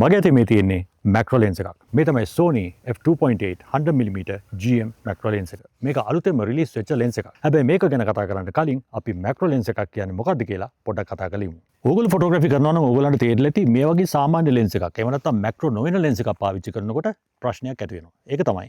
මගේ අතේ මේ තියෙන්නේ මැක්‍රෝ ලෙන්ස් එකක්. මේ තමයි Sony f2.8 100mm GM macro lens එක. මේක අලුතෙන්ම රිලීස් වෙච්ච ලෙන්ස් එකක්. හැබැයි මේක ගැන කතා කරන්න කලින් අපි මැක්‍රෝ ලෙන්ස් එකක් කියන්නේ මොකක්ද කියලා පොඩ්ඩක් කතා කරමු. ඕගොල්ලෝ ෆොටෝග්‍රැෆි කරනවා නම් ඕගොල්ලන්ට තේරෙලා ඇති මේ වගේ සාමාන්‍ය ලෙන්ස් එකක්. එහෙම නැත්නම් මැක්‍රෝ නොවන ලෙන්ස් එකක් පාවිච්චි කරනකොට ප්‍රශ්නයක් ඇති වෙනවා. ඒක තමයි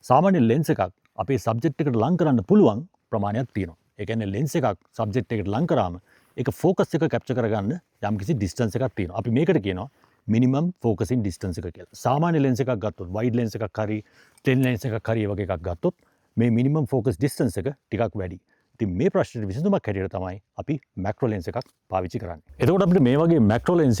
සාමාන්‍ය ලෙන්ස් එකක් අපේ සබ්ජෙක්ට් එකට ලං කරන්න පුළුවන් ප්‍රමාණයක් තියෙනවා. ඒ කියන්නේ ලෙන්ස් එකක් සබ්ජෙක්ට් එකට ලං කරාම ඒක ෆෝකස් එක කැප්චර් කරගන්න යම්කිසි ඩිස්ටන්ස් එකක් තියෙනවා. අපි මේකට කියනවා මිනිමම් ෆෝකසින් ඩිස්ටන්ස් එක කියලා. සාමාන්‍ය ලෙන්ස් එකක් ගත්තොත් වයිඩ් ලෙන්ස් එකක් හරි ටෙන් ලෙන්ස් එකක් හරි වගේ එකක් ගත්තොත් මේ මිනිමම් ෆෝකස් ඩිස්ටන්ස් එක ටිකක් වැඩි. ඉතින් මේ ප්‍රශ්නෙට විසඳුමක් හැටියට තමයි අපි මැක්‍රෝ ලෙන්ස් එකක් පාවිච්චි කරන්නේ. එතකොට අපිට මේ වගේ මැක්‍රෝ ලෙන්ස්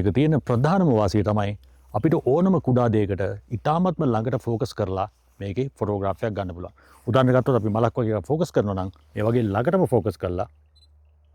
එකක තියෙන ප්‍රධානම වාසිය තමයි අපිට ඕනම කුඩා දෙයකට ඉතාමත්ම ළඟට ෆෝකස් කරලා මේකේ ෆොටෝග්‍රාෆියක් ගන්න පුළුවන්. උදාහරණයක් ගත්තොත් අපි මලක් වගේ එකක් ෆෝකස් කරනවා නම් ඒ වගේ ළඟටම ෆෝකස් කරලා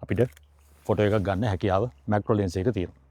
අපිට ෆොටෝ එකක් ගන්න හැකියාව මැක්‍රෝ ලෙන්ස් එකක තියෙනවා.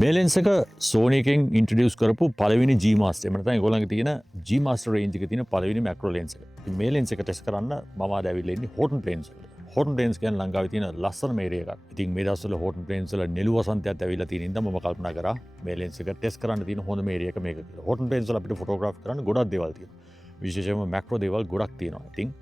මේ ලෙන්ස් එක Sony එකෙන් ඉන්ට්‍රොඩියුස් කරපු පළවෙනි G Master. එහෙම නැත්නම් ඒගොල්ලන්ගේ තියෙන G Master රේන්ජ් එකේ තියෙන පළවෙනි මැක්‍රෝ ලෙන්ස් එක. ඉතින් මේ ලෙන්ස් එක ටෙස්ට් කරන්න මම ආද ඇවිල්ලා ඉන්නේ Horton Plains වල. Horton Plains කියන්නේ ලංකාවේ තියෙන ලස්සනම ඒරියා එකක්. ඉතින් මේ දවස්වල Horton Plains වල නෙළු වසන්තයත් ඇවිල්ලා තියෙන ඉඳන් මම කල්පනා කරා මේ ලෙන්ස් එක ටෙස්ට් කරන්න තියෙන හොඳම ඒරියා එක මේක කියලා. Horton Plains වල අපිට ෆොටෝග්‍රාෆ් කරන්න ගොඩක් දේවල් තියෙනවා. විශේෂයෙන්ම මැක්‍රෝ දේවල් ගොඩක් තියෙනවා. ඉතින්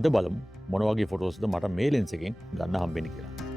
අද බලමු මොන වගේ ෆොටෝස්ද මට මේ ලෙන්ස් එකෙන් ගන්න හම්බෙන්නේ කියලා.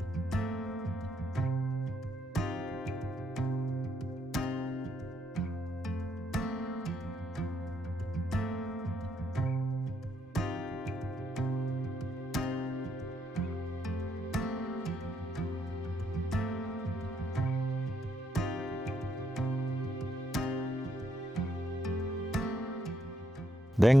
දැන්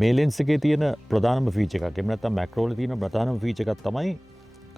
මේ ලෙන්ස් එකේ තියෙන ප්‍රධානම ෆීචර් එකක්. එහෙම නැත්නම් මැක්‍රෝ වල තියෙන ප්‍රධානම ෆීචර් එකක් තමයි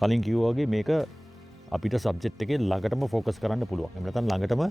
කලින් කිව්වා වගේ මේක අපිට සබ්ජෙක්ට් එකේ ළඟටම ෆෝකස් කරන්න පුළුවන්. එහෙම නැත්නම් ළඟටම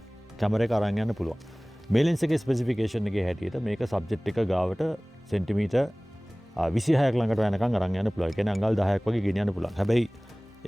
කැමරා එක අරන් යන්න පුළුවන්. මේ ලෙන්ස් එකේ ස්පෙસિෆිකේෂන් එකේ හැටියට මේක සබ්ජෙක්ට් එක ගාවට සෙන්ටිමීටර් 26ක් ළඟට යනකම් අරන් යන්න පුළුවන්. ඒ කියන්නේ අඟල් 10ක් වගේ ගෙන යන්න පුළුවන්. හැබැයි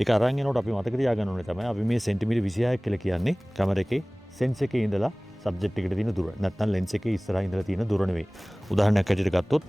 ඒක අරන් යනකොට අපි මතක තියාගන්න ඕනේ තමයි අපි මේ සෙන්ටිමීටර් 26ක් කියලා කියන්නේ කැමරා එකේ සෙන්ස් එකේ ඉඳලා සබ්ජෙක්ට් එකට තියෙන දුර. නැත්නම් ලෙන්ස් එකේ ඉස්සරහා ඉඳලා තියෙන දුර නෙවෙයි. උදාහරණයක් ඇටියට ගත්තොත්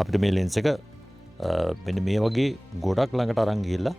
අපිට මේ ලෙන්ස් එක මෙන්න මේ වගේ ගොඩක් ළඟට අරන් ගිහිල්ලා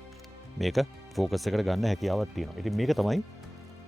මේක ෆෝකස් එකට ගන්න හැකියාවක් තියෙනවා. ඉතින් මේක තමයි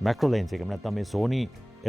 මැක්‍රෝ ලෙන්ස් එක. නැත්නම් මේ Sony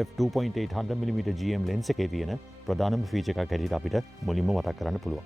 f2.8 100mm GM lens එකේ තියෙන ප්‍රධානම ෆීචර් එකක් ඇටියට අපිට මුලින්ම මතක් කරන්න පුළුවන්.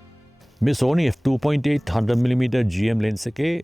මේ Sony f2.8 100mm GM lens එකේ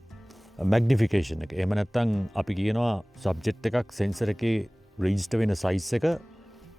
මැග්නිෆිකේෂන් එක. එහෙම නැත්නම් අපි කියනවා සබ්ජෙක්ට් එකක් සෙන්සර් එකේ රෙජිස්ටර් වෙන සයිස් එක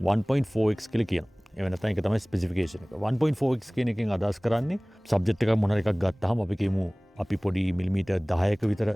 1.4x කියලා කියනවා. එහෙම නැත්නම් ඒක තමයි ස්පෙસિෆිකේෂන් එක. 1.4x කියන එකෙන් අදහස් කරන්නේ සබ්ජෙක්ට් එකක් මොන එකක් ගත්තාම අපි කියමු අපි පොඩි මිලිමීටර් 10ක විතර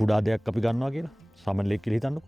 කුඩා දෙයක් අපි ගන්නවා කියලා. සමනලයක් කියලා හිතන්නකෝ.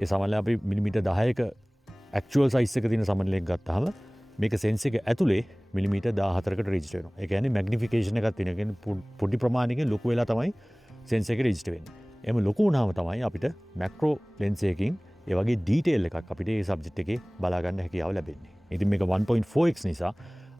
ඒ සමනලය අපි මිලිමීටර් 10ක ඇක්චුවල් සයිස් එක තියෙන සමනලයක් ගත්තාම මේක සෙන්ස් එක ඇතුලේ මිලිමීටර් 14කට රෙජිස්ටර් වෙනවා. ඒ කියන්නේ මැග්නිෆිකේෂන් එකක් තියෙනවා. ඒ කියන්නේ පොඩි ප්‍රමාණයකින් ලොකු වෙලා තමයි සෙන්ස් එක රෙජිස්ටර් වෙන්නේ. එහෙම ලොකු වුණාම තමයි අපිට මැක්‍රෝ ලෙන්ස් එකකින් ඒ වගේ ඩීටේල් එකක් අපිට ඒ සබ්ජෙක්ට් එකේ බලා ගන්න හැකියාව ලැබෙන්නේ. ඉතින් මේක 1.4x නිසා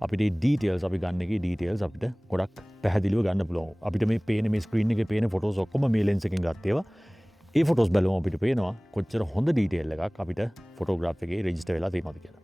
අපිට මේ ඩීටේල්ස් අපි ගන්න එකේ ඩීටේල්ස් අපිට ගොඩක් පැහැදිලිව ගන්න පුළුවන්. අපිට මේ පේන මේ ස්ක්‍රීන් එකේ පේන ෆොටෝස් ඔක්කොම මේ ලෙන්ස් එකෙන් ගත්ත ඒවා. ඒ ෆොටෝස් බලුවම අපිට පේනවා කොච්චර හොඳ ඩීටේල් එකක් අපිට ෆොටෝග්‍රාෆ් එකේ රෙජිස්ටර් වෙලා තියෙනවද කියලා.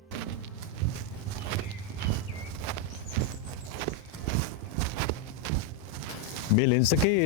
මේ ලෙන්ස් එකේ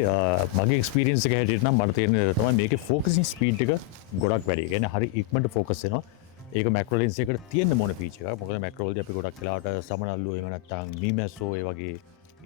මගේ එක්ස්පීරියන්ස් එක හැටියට නම් මට තේරෙන දේ තමයි මේකේ ෆෝකසින් ස්පීඩ් එක ගොඩක් වැඩි. ඒ කියන්නේ හරි ඉක්මනට ෆෝකස් වෙනවා. ඒක මැක්‍රෝ ලෙන්ස් එකකට තියෙන මොන ෆීචර් එකක්. මොකද මැක්‍රෝ වලදී අපි ගොඩක් වෙලාවට සමනල්ලු එහෙම නැත්නම් මීමැස්සෝ ඒ වගේ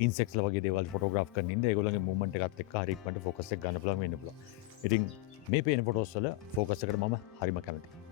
ඉන්සෙක්ට්ස්ලා වගේ දේවල් ෆොටෝග්‍රාෆ් කරන ඉඳ ඒගොල්ලන්ගේ මූවමන්ට් එකත් එක්ක හරි ඉක්මනට ෆෝකස් එක ගන්න පුළුවන් වෙන්න පුළුවන්. ඉතින් මේ පේන ෆොටෝස් වල ෆෝකස් එකට මම හරිම කැමතියි.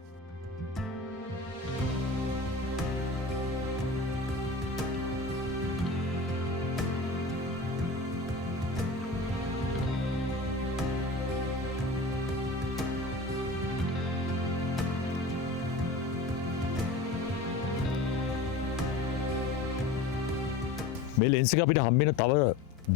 මේ ලෙන්ස් එක අපිට හම්බෙන තව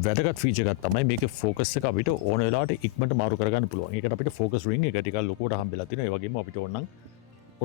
වැදගත් ෆීචර් එකක් තමයි මේකේ ෆෝකස් එක අපිට ඕන වෙලාවට ඉක්මනට මාරු කරගන්න පුළුවන්. ඒකට අපිට ෆෝකස් රින් එක ටිකක් ලොකුවට හම්බෙලා තියෙනවා. ඒ වගේම අපිට ඕන නම්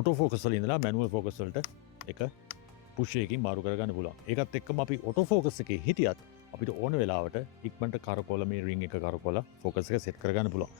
ඔටෝ ෆෝකස් වල ඉඳලා මැනුවල් ෆෝකස් වලට එක පුෂ් එකකින් මාරු කරගන්න පුළුවන්. ඒකත් එක්කම අපි ඔටෝ ෆෝකස් එකේ හිටියත් අපිට ඕන වෙලාවට ඉක්මනට කරකවල මේ රින් එක කරකවල ෆෝකස් එක සෙට් කරගන්න පුළුවන්.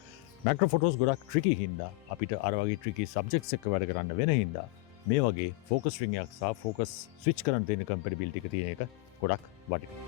මැක්‍රෝ ෆොටෝස් ගොඩක් ට්‍රිකි හින්දා අපිට අර වගේ ට්‍රිකි සබ්ජෙක්ට්ස් එක්ක වැඩ කරන්න වෙන හින්දා මේ වගේ ෆෝකස් රින් එකක් සහ ෆෝකස් ස්විච් කරන්න තියෙන කම්පැටිබිලිටි එක තියෙන එක ගොඩක් වටිනවා.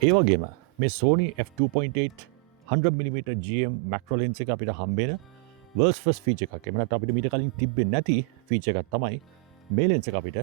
ඒ වගේම මේ Sony f2.8 100mm GM macro lens එක අපිට හම්බෙන world's first feature එකක්. එහෙම නැත්නම් අපිට මීට කලින් තිබෙන්නේ නැති feature එකක් තමයි මේ lens එක අපිට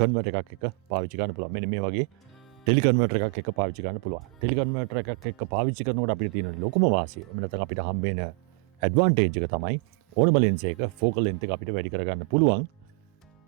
converter එකක් එක්ක පාවිච්චි කරන්න පුළුවන්. මෙන්න මේ වගේ tele converter එකක් එක්ක පාවිච්චි කරන්න පුළුවන්. tele converter එකක් එක්ක පාවිච්චි කරනකොට අපිට තියෙන ලොකුම වාසිය එහෙම නැත්නම් අපිට හම්බෙන advantage එක තමයි ඕනම lens එක focal length එක අපිට වැඩි කරගන්න පුළුවන්.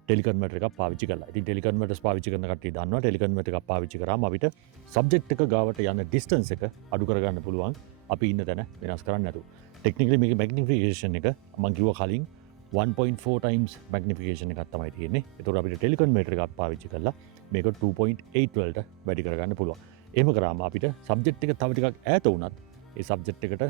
ටෙලිකන්වර්ටර් එකක් පාවිච්චි කරලා. ඉතින් ටෙලිකන්වර්ටර්ස් පාවිච්චි කරන කට්ටිය දන්නවා ටෙලිකන්වර්ටර් එකක් පාවිච්චි කරාම අපිට සබ්ජෙක්ට් එක ගාවට යන ඩිස්ටන්ස් එක අඩු කරගන්න පුළුවන්. අපි ඉන්න තැන වෙනස් කරන්න නැතුව. ටෙක්නිකලි මේකේ මැග්නිෆිකේෂන් එක මම කිව්වා කලින් 1.4 times මැග්නිෆිකේෂන් එකක් තමයි තියෙන්නේ. ඒතකොට අපිට ටෙලිකන්වර්ටර් එකක් පාවිච්චි කරලා මේක 2.8 වලට වැඩි කරගන්න පුළුවන්. එහෙම කරාම අපිට සබ්ජෙක්ට් එක තව ටිකක් ඈත වුණත් ඒ සබ්ජෙක්ට් එකට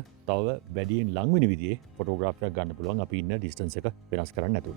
තව වැඩියෙන් ලං වෙන විදිහේ ෆොටෝග්‍රාෆ් එකක් ගන්න පුළුවන් අපි ඉන්න ඩිස්ටන්ස් එක වෙනස් කරන්න නැතුව.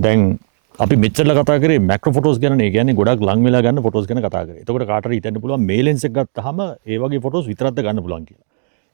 දැන් අපි මෙච්චර කතා කරේ මැක්‍රෝ ෆොටෝස් ගැන නේ. කියන්නේ ගොඩක් ලං වෙලා ගන්න ෆොටෝස් ගැන කතා කරේ. එතකොට කාටට හිතන්න පුළුවන් මේ ලෙන්ස් එක ගත්තාම ඒ වගේ ෆොටෝස් විතරක්ද ගන්න පුළුවන් කියලා.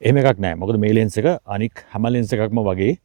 එහෙම එකක් නැහැ. මොකද මේ ලෙන්ස් එක අනික් හැම ලෙන්ස් එකක්ම වගේ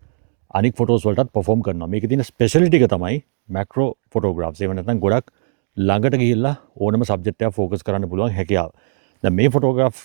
අනික් ෆොටෝස් වලටත් පර්ෆෝම් කරනවා. මේකේ තියෙන ස්පෙෂලිටි එක තමයි මැක්‍රෝ ෆොටෝග්‍රාෆ්ස්. එහෙම නැත්නම් ගොඩක් ළඟට ගිහිල්ලා ඕනම සබ්ජෙක්ට් එකක් ෆෝකස් කරන්න පුළුවන් හැකියාව. දැන් මේ ෆොටෝග්‍රාෆ්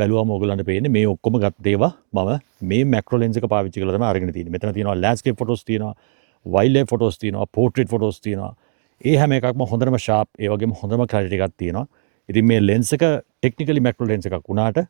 බැලුවම ඔයගලන්ට පේන්නේ මේ ඔක්කොම ගත් දේවා මම මේ මැක්‍රෝ ලෙන්ස් එක පාවිච්චි කරලා තමයි අරගෙන තියෙන්නේ. මෙතන තියෙනවා ලෑන්ඩ්ස්කේප් ෆොටෝස් තියෙනවා, වයිල්ඩ් ෆොටෝස් තියෙනවා, පෝර්ට්‍රේට් ෆොටෝස් තියෙනවා. ඒ හැම එකක්ම හොඳටම ෂාප්, ඒ වගේම හොඳම ක්ලැරිටි එකක් තියෙනවා. ඉතින් මේ ලෙන්ස් එක ටෙක්නිකලි මැක්‍රෝ ලෙන්ස් එකක් වුණාට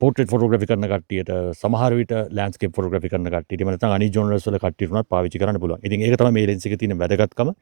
පෝර්ට්‍රේට් ෆොටෝග්‍රැෆි කරන කට්ටියට, සමහර විට ලෑන්ඩ්ස්කේප් ෆොටෝග්‍රැෆි කරන කට්ටියට, එහෙම නැත්නම් අනිත් ජෝනර්ස් වල කට්ටියට උනත් පාවිච්චි කරන්න පුළුවන්. ඉතින් ඒක තමයි මේ ලෙන්ස් එකේ තියෙන වැදගත්කම.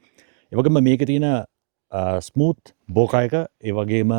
ඒ වගේම මේකේ තියෙන ස්මූත් බෝකා එක, ඒ වගේම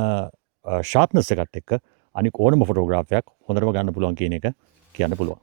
ෂාර්ප්නස් එකත් එක්ක අනික ඕනම ෆොටෝග්‍රාෆ් එකක් හොඳටම ගන්න පුළුවන් කියන එක කියන්න පුළුවන්.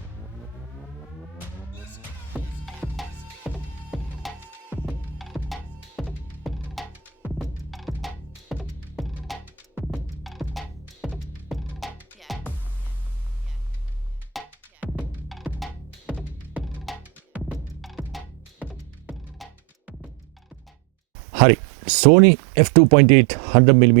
හරි, Sony f2.8 100mm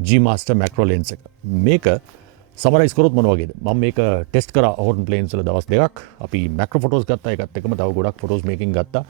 G Master macro lens එක. මේක සමරයිස් කරොත් මොන වගේද? මම මේක ටෙස්ට් කරා හෝටන් ප්ලේන්ස් වල දවස් දෙකක්. අපි මැක්‍රෝ ෆොටෝස් ගත්තා, ඒකත් එක්කම තව ගොඩක් ෆොටෝස් මේකින් ගත්තා.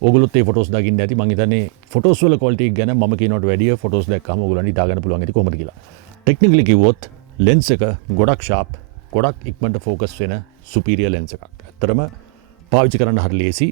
ඕගොල්ලොත් ඒ ෆොටෝස් දකින්න ඇති. මම හිතන්නේ ෆොටෝස් වල ක්වොලිටි එක ගැන මම කියනවට වැඩිය ෆොටෝස් දැක්කම ඕගොල්ලන්ට හිතා ගන්න පුළුවන් ඇති කොහොමද කියලා. ටෙක්නිකලි කිව්වොත් ලෙන්ස් එක ගොඩක් ෂාප්, ගොඩක් ඉක්මනට ෆෝකස් වෙන සුපීරියර් ලෙන්ස් එකක්. ඇත්තටම පාවිච්චි කරන්න හරි ලේසි.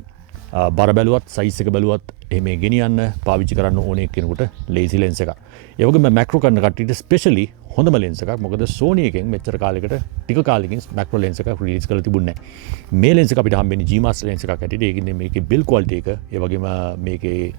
බර බැලුවත්, සයිස් එක බැලුවත් එහෙම ගෙනියන්න පාවිච්චි කරන්න ඕනේ කෙනෙකුට ලේසි ලෙන්ස් එකක්. ඒ වගේම මැක්‍රෝ කරන කට්ටියට ස්පෙෂලි හොඳම ලෙන්ස් එකක්. මොකද Sony එකෙන් මෙච්චර කාලයකට ටික කාලෙකින් මැක්‍රෝ ලෙන්ස් එකක් රිලීස් කරලා තිබුණේ නැහැ. මේ ලෙන්ස් එක අපිට හම්බෙන්නේ G Master ලෙන්ස් එකක් හැටියට. ඒ කියන්නේ මේකේ බිල් ක්වොලිටි එක, ඒ වගේම මේකේ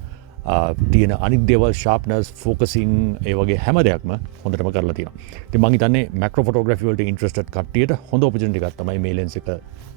තියෙන අනිත් දේවල්, ෂාර්ප්නස්, ෆෝකසින්, ඒ වගේ හැම දෙයක්ම හොඳටම කරලා තියෙනවා. ඉතින් මම හිතන්නේ මැක්‍රෝ ෆොටෝග්‍රැෆි වලට ඉන්ට්‍රෙස්ටඩ් කට්ටියට හොඳ ඔපචුනිටි එකක් තමයි මේ ලෙන්ස් එක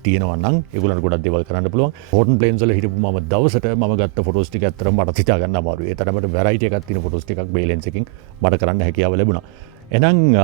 තියෙනවා නම් ඒගොල්ලන්ට ගොඩක් දේවල් කරන්න පුළුවන්. හෝටන් ප්ලේන්ස් වල හිටපු මම දවසට මම ගත්ත ෆොටෝස් ටික ඇත්තටම මට හිතා ගන්න අමාරුයි. ඒ තරමට වැරයිටි එකක් තියෙන ෆොටෝස් ටිකක් මේ ලෙන්ස් එකකින් මට කරන්න හැකියාව ලැබුණා. එහෙනම්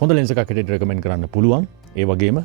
හොඳ ලෙන්ස් එකක් හැටියට රෙකමෙන්ඩ් කරන්න පුළුවන්. ඒ වගේම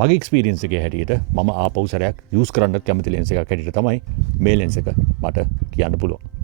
මගේ එක්ස්පීරියන්ස් එකේ හැටියට මම ආපහු සැරයක් යූස් කරන්නත් කැමති ලෙන්ස් එකක් හැටියට තමයි මේ ලෙන්ස් එක මට කියන්න පුළුවන්.